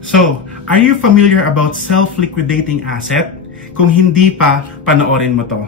So, are you familiar about self-liquidating asset? Kung hindi pa, panoorin mo to.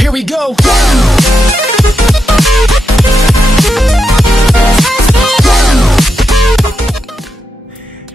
Here we go!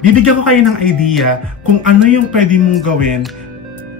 Bibigyan ko kayo ng idea kung ano yung pwede mong gawin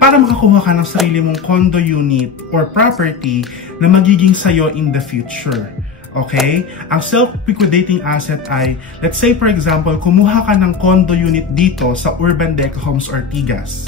para makakuha ka ng sarili mong condo unit or property na magiging sayo in the future. Okay? Ang self-liquidating asset ay, let's say for example, kumuha ka ng condo unit dito sa Urban Deca Homes Ortigas.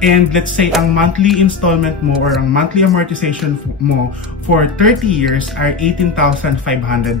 And let's say ang monthly installment mo or ang monthly amortization mo for 30 years ay 18,500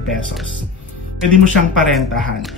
pesos. Pwede mo siyang parentahan.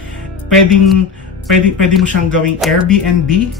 Pwede mo siyang gawing Airbnb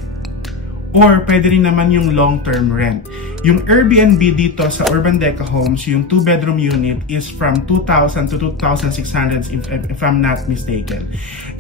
or pwede rin naman yung long-term rent. Yung Airbnb dito sa Urban Deca Homes, yung 2-bedroom unit is from 2,000 to 2,600 if I'm not mistaken.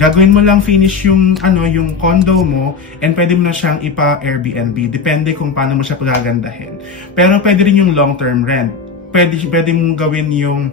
Gagawin mo lang finish yung yung condo mo and pwede mo na siyang ipa-Airbnb. Depende kung paano mo siya pagagandahin. Pero pwede rin yung long-term rent. Pwede mong gawin yung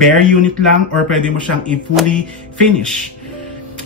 bare unit lang or pwede mo siyang i-fully finish.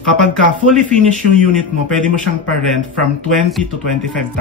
Kapag fully finish yung unit mo, pwede mo siyang pa-rent from 20 to 25,000.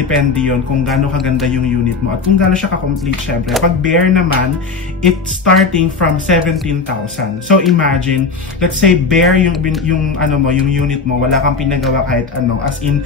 Depende yon kung gaano kaganda yung unit mo at kung gaano siya ka-complete syempre. Pag bare naman, it's starting from 17,000. So imagine, let's say bare yung unit mo, wala kang pinagawa kahit ano, as in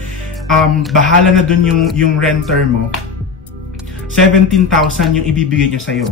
bahala na dun yung renter mo. 17,000 yung ibibigay niya sa'yo.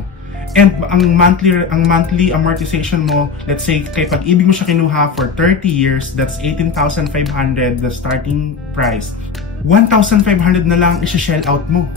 And ang monthly amortization mo, let's say kay Pag-ibig mo siya kinuha for 30 years, that's 18,500 the starting price. 1,500 na lang i-shell out mo,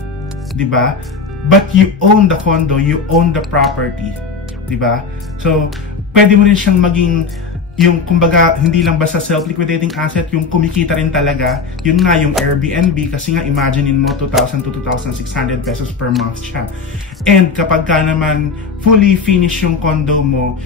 'di ba? But you own the condo, you own the property, 'di ba? So, pwede mo rin siyang maging yung kumbaga hindi lang basta self-liquidating asset, yung kumikita rin talaga, yun nga yung Airbnb kasi nga imaginein mo 2,000 to 2,600 pesos per month siya. And kapag ka naman fully finish yung condo mo,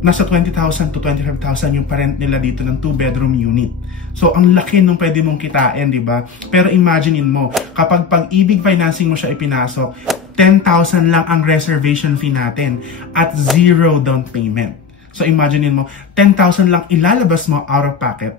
nasa 20,000 to 25,000 yung parent nila dito ng 2-bedroom unit. So ang laki nung pwede mong kitain, di ba? Pero imaginein mo, kapag Pag-ibig financing mo siya ipinasok, 10,000 lang ang reservation fee natin at 0 down payment. So imaginein mo, 10,000 lang ilalabas mo out of pocket.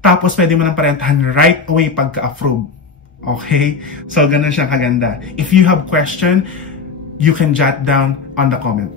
Tapos pwede mo nang parentahan right away pagka-approve. Okay? So ganun siyang kaganda. If you have question, you can jot down on the comment.